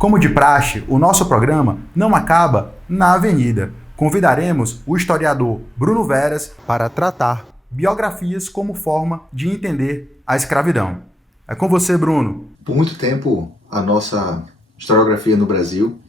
Como de praxe, o nosso programa não acaba na avenida. Convidaremos o historiador Bruno Veras para tratar biografias como forma de entender a escravidão. É com você, Bruno. Por muito tempo, a nossa historiografia no Brasil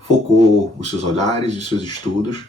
focou os seus olhares e seus estudos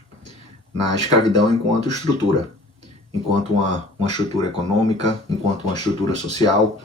na escravidão enquanto estrutura, enquanto uma estrutura econômica, enquanto uma estrutura social,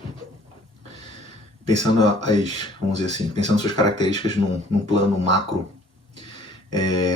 pensando pensando suas características num plano macro.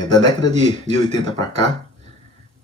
Da década de 80 para cá,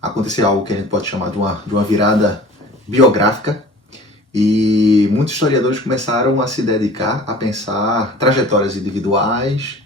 aconteceu algo que a gente pode chamar de uma virada biográfica, e muitos historiadores começaram a se dedicar a pensar trajetórias individuais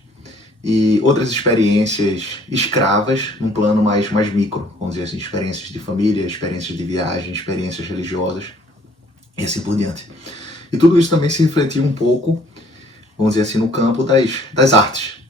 e outras experiências escravas num plano mais micro, vamos dizer assim, experiências de família, experiências de viagem, experiências religiosas e assim por diante. E tudo isso também se refletiu um pouco, vamos dizer assim, no campo das artes,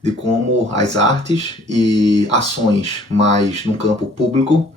de como as artes e ações mais no campo público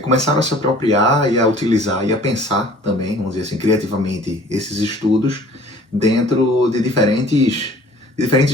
começaram a se apropriar e a utilizar e a pensar também, vamos dizer assim, criativamente, esses estudos dentro de diferentes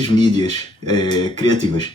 mídias criativas.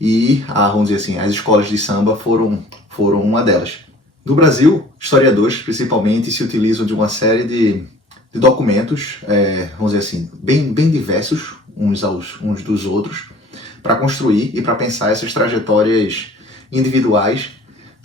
E, vamos dizer assim, as escolas de samba foram uma delas. No Brasil, historiadores, principalmente, se utilizam de uma série de documentos, vamos dizer assim, bem diversos uns dos outros, para construir e para pensar essas trajetórias individuais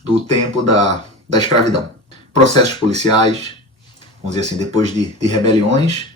do tempo da escravidão. Processos policiais, vamos dizer assim, depois de rebeliões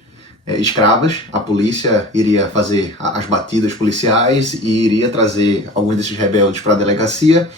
escravas, a polícia iria fazer as batidas policiais e iria trazer alguns desses rebeldes para a delegacia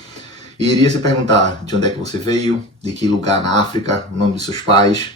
e iria se perguntar de onde é que você veio, de que lugar na África, o nome dos seus pais.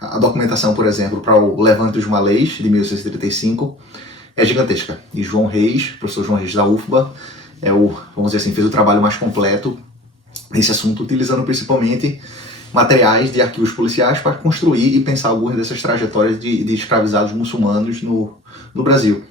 A documentação, por exemplo, para o Levante dos Malês, de 1835, é gigantesca. E João Reis, professor João Reis da UFBA, vamos dizer assim, fez o trabalho mais completo nesse assunto, utilizando principalmente materiais de arquivos policiais para construir e pensar algumas dessas trajetórias de escravizados muçulmanos no Brasil.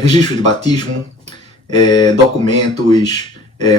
Registros de batismo, documentos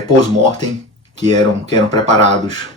pós-mortem, que eram preparados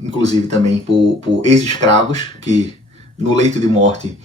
inclusive também por ex-escravos que no leito de morte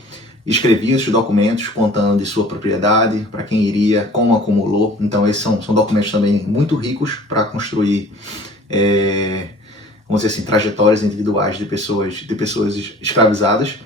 escreviam esses documentos contando de sua propriedade, para quem iria, como acumulou. Então esses são documentos também muito ricos para construir, vamos dizer assim, trajetórias individuais de pessoas escravizadas.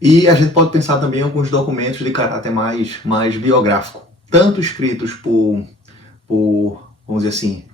E a gente pode pensar também em alguns documentos de caráter mais biográfico, tanto escritos por vamos dizer assim,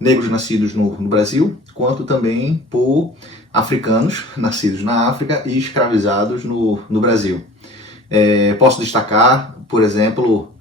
negros nascidos no Brasil, quanto também por africanos nascidos na África e escravizados no Brasil. Posso destacar, por exemplo,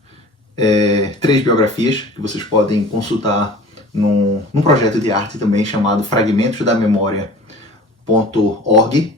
3 biografias que vocês podem consultar num projeto de arte também chamado fragmentosdamemória.org,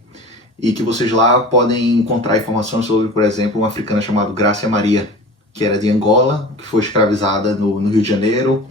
e que vocês lá podem encontrar informações sobre, por exemplo, uma africana chamada Grácia Maria, que era de Angola, que foi escravizada no Rio de Janeiro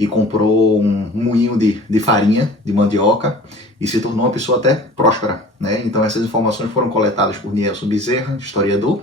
e comprou um moinho de farinha, de mandioca, e se tornou uma pessoa até próspera, né? Então essas informações foram coletadas por Nielson Bezerra, historiador,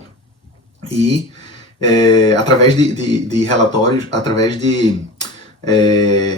e através de relatórios, através de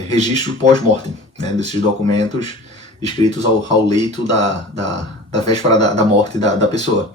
registros pós-mortem, né? Desses documentos escritos ao leito da véspera da morte da pessoa.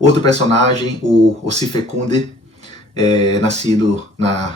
Outro personagem, o Osifekunde, nascido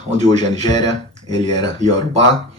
onde hoje é a Nigéria. Ele era Yorubá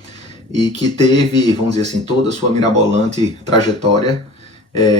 e que teve, vamos dizer assim, toda a sua mirabolante trajetória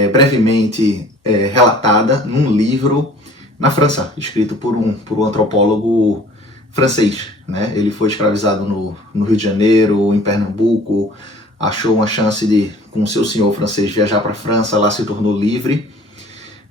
brevemente relatada num livro na França, escrito por um antropólogo francês, né? Ele foi escravizado no Rio de Janeiro, em Pernambuco, achou uma chance de, com seu senhor francês, viajar para a França, lá se tornou livre,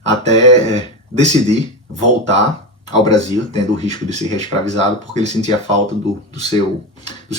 até decidir voltar ao Brasil, tendo o risco de ser reescravizado, porque ele sentia falta do seu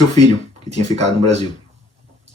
filho, que tinha ficado no Brasil.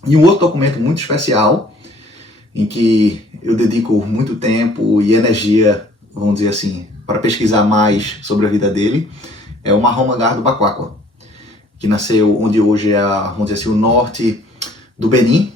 E um outro documento muito especial, em que eu dedico muito tempo e energia, vamos dizer assim, para pesquisar mais sobre a vida dele, é o Marrom Magar do Baquaqua, que nasceu onde hoje é, vamos dizer assim, o norte do Benin,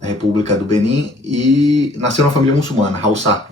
da República do Benin, e nasceu numa família muçulmana, Haussá,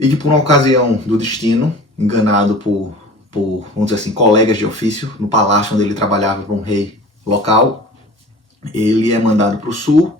e que por uma ocasião do destino, enganado por, vamos dizer assim, colegas de ofício, no palácio onde ele trabalhava para um rei local, ele é mandado para o sul,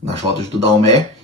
nas rotas do Daomé,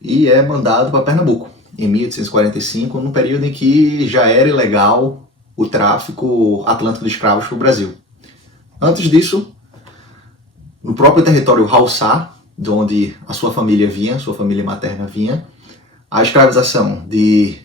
e é mandado para Pernambuco. em 1845, num período em que já era ilegal o tráfico atlântico de escravos para o Brasil. Antes disso, no próprio território Haussá, de onde a sua família vinha, sua família materna vinha, a escravização de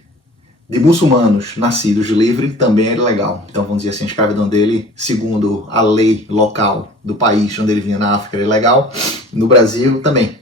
muçulmanos nascidos livres também era ilegal. Então, vamos dizer assim, a escravidão dele, segundo a lei local do país onde ele vinha na África, era ilegal, no Brasil também.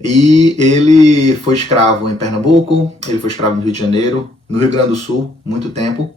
E ele foi escravo em Pernambuco, ele foi escravo no Rio de Janeiro, no Rio Grande do Sul, muito tempo,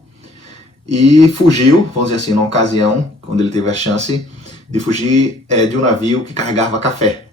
e fugiu, vamos dizer assim, numa ocasião, quando ele teve a chance de fugir de um navio que carregava café.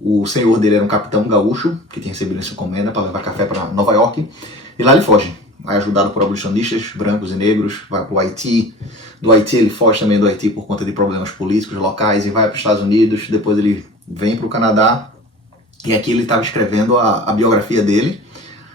O senhor dele era um capitão gaúcho, que tinha recebido essa encomenda para levar café para Nova York, e lá ele foge. É ajudado por abolicionistas, brancos e negros, vai para o Haiti. Do Haiti ele foge também do Haiti por conta de problemas políticos locais e vai para os Estados Unidos. Depois ele vem para o Canadá e aqui ele estava escrevendo a biografia dele,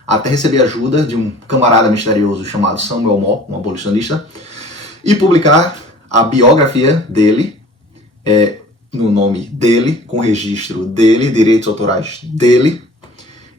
até receber ajuda de um camarada misterioso chamado Samuel Moore, um abolicionista, e publicar a biografia dele, no nome dele, com registro dele, direitos autorais dele,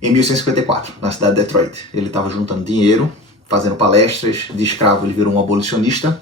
em 1854, na cidade de Detroit. Ele estava juntando dinheiro, fazendo palestras, de escravo ele virou um abolicionista,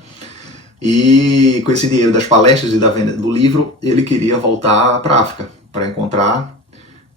e com esse dinheiro das palestras e da venda do livro, ele queria voltar para a África, para encontrar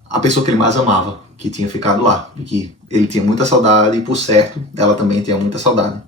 a pessoa que ele mais amava, que tinha ficado lá, e que ele tinha muita saudade, e por certo, ela também tinha muita saudade,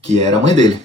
que era a mãe dele.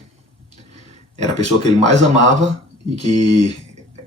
Era a pessoa que ele mais amava e que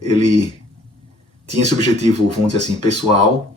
ele tinha esse objetivo, vamos dizer assim, pessoal,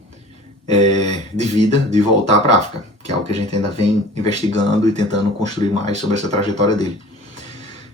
de vida, de voltar para a África, que é algo que a gente ainda vem investigando e tentando construir mais sobre essa trajetória dele.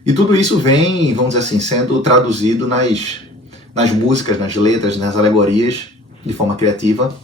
E tudo isso vem, vamos dizer assim, sendo traduzido nas músicas, nas letras, nas alegorias, de forma criativa,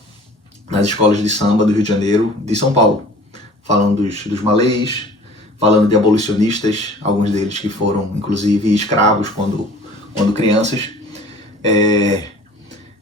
nas escolas de samba do Rio de Janeiro, de São Paulo, falando dos malês, falando de abolicionistas, alguns deles que foram, inclusive, escravos quando crianças.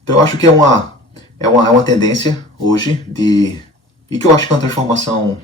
Então eu acho que é uma tendência hoje e que eu acho que é uma transformação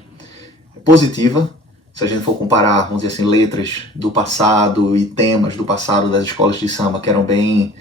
positiva, se a gente for comparar, vamos dizer assim, letras do passado e temas do passado das escolas de samba que eram bem,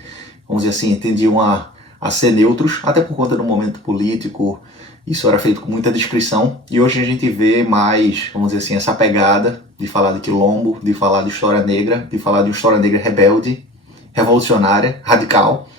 vamos dizer assim, tendiam a ser neutros, até por conta do momento político, isso era feito com muita descrição, e hoje a gente vê mais, vamos dizer assim, essa pegada de falar de quilombo, de falar de história negra, de falar de uma história negra rebelde, revolucionária, radical,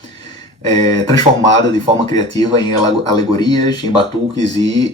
transformada de forma criativa em alegorias, em batuques e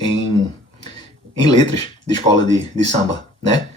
em letras de escola de samba, né?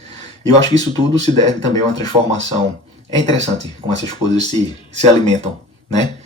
E eu acho que isso tudo se deve também a uma transformação. É interessante como essas coisas se alimentam, né?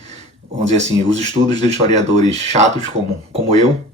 Vamos dizer assim, os estudos de historiadores chatos como eu,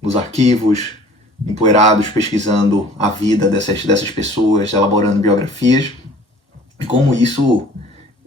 nos arquivos, empoeirados, pesquisando a vida dessas pessoas, elaborando biografias, e como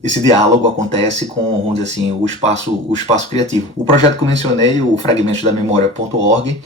esse diálogo acontece com, vamos dizer assim, o espaço criativo. O projeto que eu mencionei, o fragmentosdamemoria.org,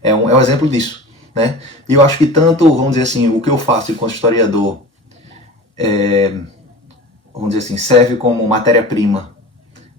é um exemplo disso, né? E eu acho que tanto, vamos dizer assim, o que eu faço enquanto historiador, vamos dizer assim, serve como matéria-prima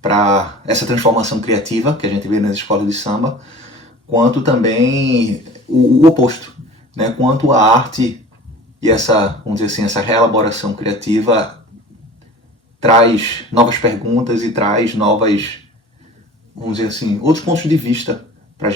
para essa transformação criativa que a gente vê nas escolas de samba, quanto também o oposto, né? Quanto a arte e essa, vamos dizer assim, essa reelaboração criativa traz novas perguntas e traz novas, vamos dizer assim, outros pontos de vista para a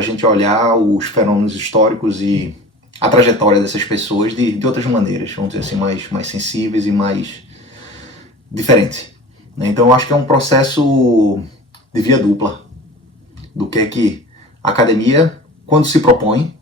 gente olhar os fenômenos históricos e a trajetória dessas pessoas de outras maneiras, vamos dizer assim, mais sensíveis e mais diferentes. Então eu acho que é um processo de via dupla do que a academia, quando se propõe,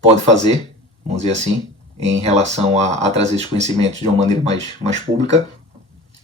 pode fazer, vamos dizer assim, em relação a trazer esses conhecimentos de uma maneira mais pública,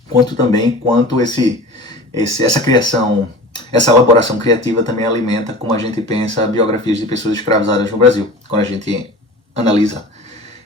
quanto essa criação, essa elaboração criativa também alimenta como a gente pensa biografias de pessoas escravizadas no Brasil, quando a gente analisa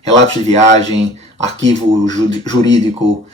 relatos de viagem, arquivo jurídico,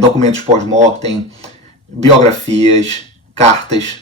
documentos pós-mortem, biografias, cartas,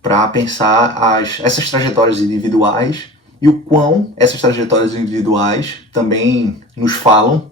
para pensar essas trajetórias individuais e o quão essas trajetórias individuais também nos falam,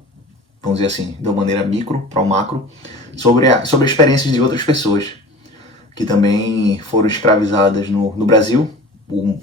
vamos dizer assim, de uma maneira micro para o macro, sobre experiências de outras pessoas que também foram escravizadas no Brasil, o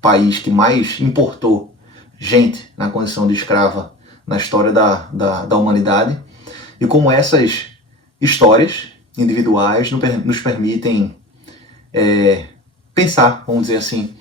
país que mais importou gente na condição de escrava na história da humanidade, e como essas histórias individuais nos permitem pensar, vamos dizer assim,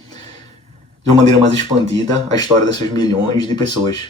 de uma maneira mais expandida a história dessas milhões de pessoas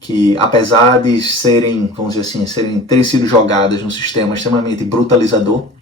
que, apesar de serem, vamos dizer assim, terem sido jogadas num sistema extremamente brutalizador,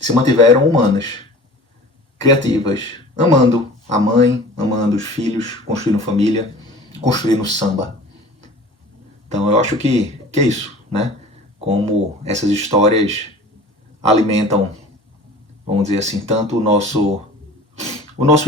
se mantiveram humanas, criativas, amando a mãe, amando os filhos, construindo família, construindo samba. Então eu acho que é isso, né? Como essas histórias alimentam, vamos dizer assim, tanto o nosso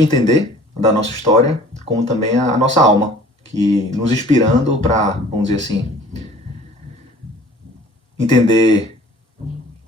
entender da nossa história, como também a nossa alma, que nos inspirando para, vamos dizer assim, entender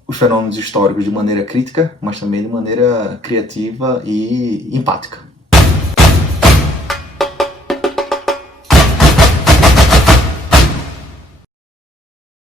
os fenômenos históricos de maneira crítica, mas também de maneira criativa e empática.